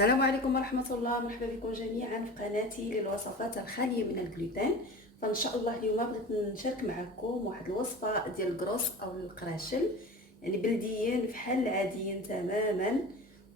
السلام عليكم ورحمة الله. مرحبا بكم جميعا في قناتي للوصفات الخالية من الجلوتين. فإن شاء الله اليوم بغيت نشارك معكم واحد الوصفة ديال الكروس أو القراشل، يعني بلديين بحال العاديين تماما،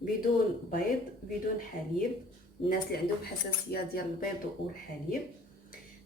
بدون بيض بدون حليب، الناس اللي عندهم حساسية ديال البيض والحليب.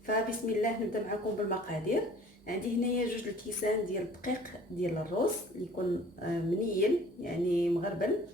فبسم الله نبدا معكم بالمقادير. عندي هنايا 2 الكيسان ديال الدقيق ديال الرز اللي يكون منيل يعني مغربل،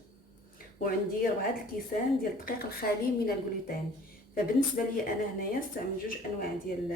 وعندي 4 الكيسان ديال الدقيق الخالي من الجلوتين. فبالنسبه لي انا هنايا استعملت 2 انواع ديال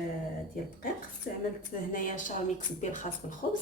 الدقيق. استعملت هنايا شارميكس بي الخاص بالخبز،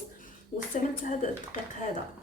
واستعملت هذا الدقيق هذا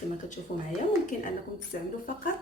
كما كتشوفوا معايا. ممكن انكم تستعملوا فقط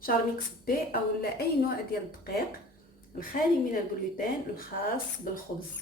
شارميكس بي او لا اي نوع ديال الدقيق الخالي من الجلوتين الخاص بالخبز.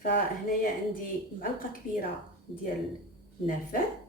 فهنايا عندي معلقه كبيره ديال النافع،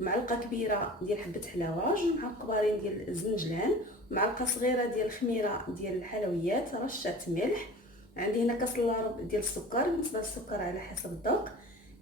معلقه كبيره ديال حبه حلاوه، 2 معالق كبارين ديال الزنجلان، معلقه صغيره ديال الخميره ديال الحلويات، رشه ملح. عندي هنا كاس الا ربع ديال السكر، بالنسبه للسكر على حسب الذوق.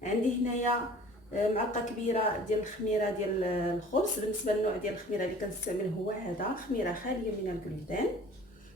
عندي هنايا معلقه كبيره ديال الخميره ديال الخبز. بالنسبه للنوع ديال الخميره اللي كنستعمل هو هذا، خميره خاليه من الجلوتين.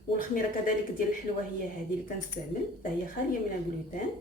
والخميره كذلك ديال الحلوه هي هذه اللي كنستعمل، فهي خاليه من الجلوتين.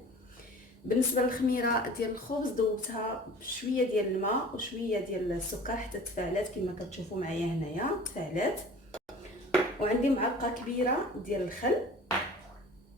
بالنسبه للخميره ديال الخبز ذوبتها بشويه ديال الماء وشويه ديال السكر حتى تفاعلات كما كتشوفوا معايا هنايا تفاعلات. وعندي معلقه كبيره ديال الخل،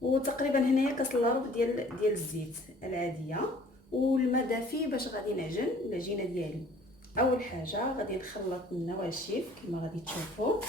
وتقريبا هنايا كاس الا ربع ديال الزيت العاديه، والماء دافي باش غادي نعجن العجينه ديالي. اول حاجه غادي نخلط النواشف كما غادي تشوفوا،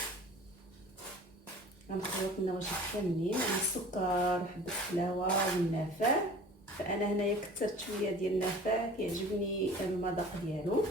غنخلط النواشف كاملين، السكر حبه الحلاوه والنافع. فانا هنايا كثرت شويه ديال النافع، كيعجبني المذاق ديالو.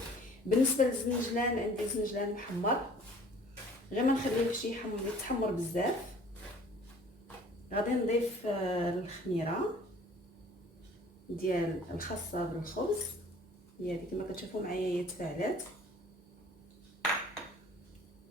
بالنسبه للزنجلان عندي زنجلان محمر، غير ما نخليهش يتحمر بزاف. غادي نضيف الخميره ديال الخاصه بالخبز، هي هذه كما كتشوفوا معايا هي تفاعلات.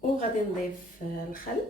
وغادي نضيف الخل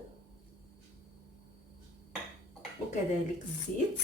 وكذلك الزيت،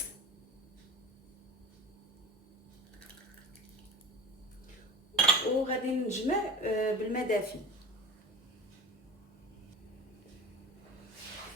وغادي نجمع بالماء دافي.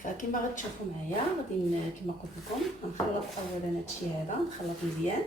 فكما غتشوفوا معايا غادي كما قلت لكم غنخلط اولا هادشي هذا، نخلط مزيان،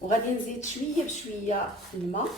وغادي نزيد شويه بشويه الماء.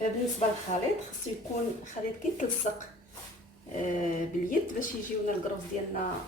فبالنسبه للخليط خصو يكون خليط كيتلصق باليد باش يجيونا الكروس ديالنا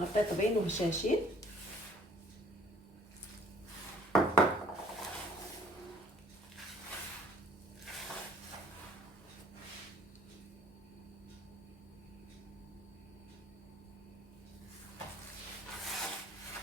رطيبين وهشاشين.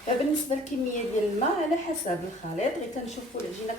فبالنسبه للكميه ديال الماء على حسب الخليط، غير كنشوفوا العجينه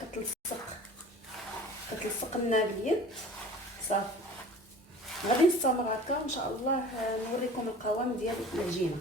كتلصق لنا باليد صافي. غادي نستمر هكا ان شاء الله نوريكم القوام ديال العجينه.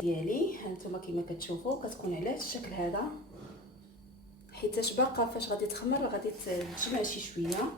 ديالي هانتوما كما كتشوفوا كتكون على هذا الشكل هذا، حيتاش باقا فاش غادي تخمر غادي تجمع شي شويه.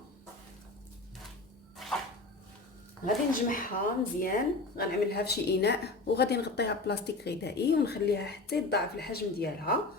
غادي نجمعها مزيان، غنعملها في شي اناء وغادي نغطيها بلاستيك غذائي ونخليها حتى يضاعف الحجم ديالها،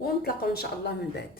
ونتلاقاو ان شاء الله من بعد.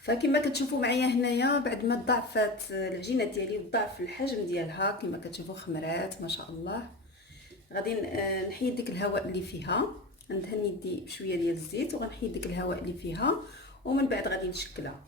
فكما كتشوفوا معايا هنايا بعد ما ضاعفات العجينه ديالي وضاعف الحجم ديالها كما كتشوفوا خمرات ما شاء الله، غادي نحيد ديك الهواء اللي فيها، ندهن يدي بشويه ديال الزيت وغنحيد ديك الهواء اللي فيها، ومن بعد غادي نشكلها.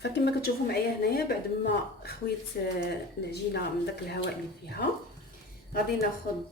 فكما كتشوفوا معايا هنايا بعد ما خويت العجينه من داك الهواء اللي فيها، غادي ناخذ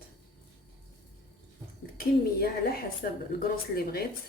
الكميه على حسب الكروس اللي بغيت.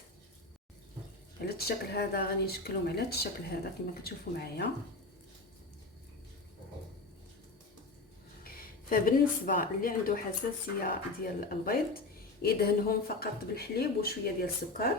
على الشكل هذا غادي نشكلهم على الشكل هذا كما كتشوفوا معايا. فبالنسبه اللي عنده حساسيه ديال البيض يدهنهم فقط بالحليب وشويه ديال السكر.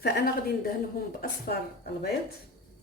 فانا غادي ندهنهم باصفر البيض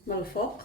من الفوق.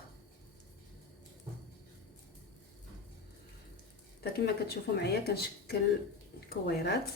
فكما كتشوفوا معايا كنشكل كويرات.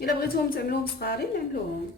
الا بغيتوهم تعملوهم صغارين عملوهم.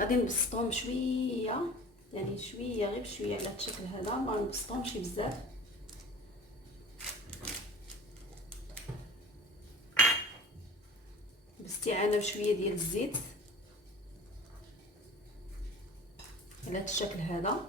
غادي نبسطهم شويه، يعني شويه غير بشويه على هذا الشكل هذا، ما نبسطهمش بزاف. باستعانه بشويه ديال الزيت على هذا الشكل هذا.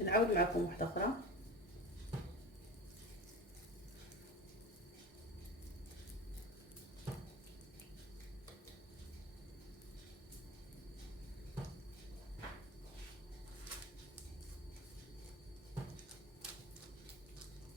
نعاود معكم واحده اخرى.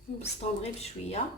نبسطهم غير بشويه.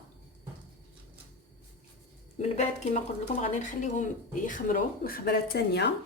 من بعد كما قلت لكم غادي نخليهم يخمروا الخمره الثانيه،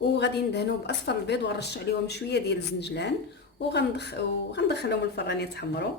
وغادي ندهنوا باصفر البيض ونرش عليهم شويه ديال الزنجلان وغندخلهم الفران يتحمروا.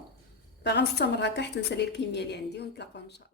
فغنستمر هكا حتى نسالي الكميه اللي عندي ونتلاقاو ان شاء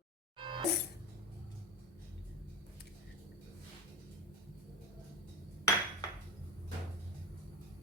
الله.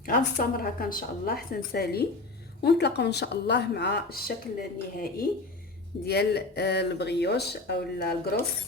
غنستمر هكا ان شاء الله حتى نسالي ونتلاقاو ان شاء الله مع الشكل النهائي ديال البغيوش او الكروس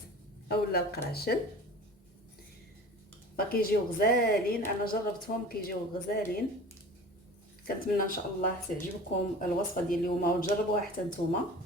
او القراشل. فكيجيو غزالين، انا جربتهم كيجيو غزالين. كنتمنى ان شاء الله تعجبكم الوصفه ديال اليوم وتجربوها حتى نتوما.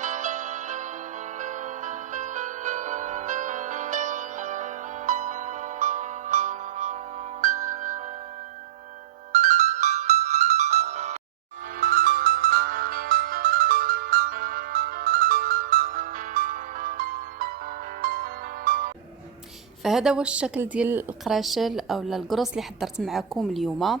فهذا هو الشكل ديال القراشل او الكروس اللي حضرت معكم اليوم.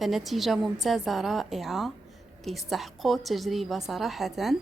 فنتيجه ممتازه رائعه، كيستحقوا التجربه صراحه.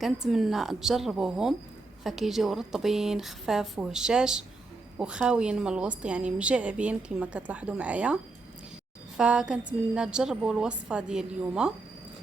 كنتمنى تجربوهم. فكيجيو رطبين خفاف وهشاش وخاويين من الوسط، يعني مجعبين كما كتلاحظوا معايا. فكنتمنى تجربوا الوصفه ديال اليوم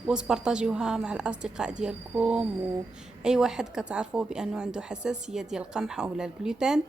وتبارطاجيوها مع الاصدقاء ديالكم واي واحد كتعرفوا بانه عنده حساسيه ديال القمح او الجلوتين.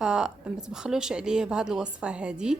فما تبخلوش عليه بهذه الوصفه هذه.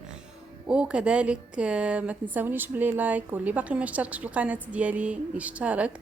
وكذلك ما تنسونيش بلي لايك، واللي باقي ما اشتركش في القناه ديالي يشترك.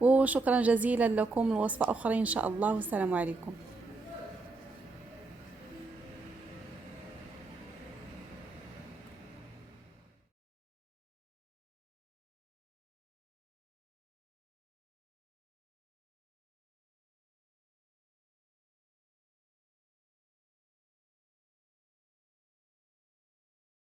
وشكرا جزيلا لكم. الوصفه اخرى ان شاء الله، والسلام عليكم.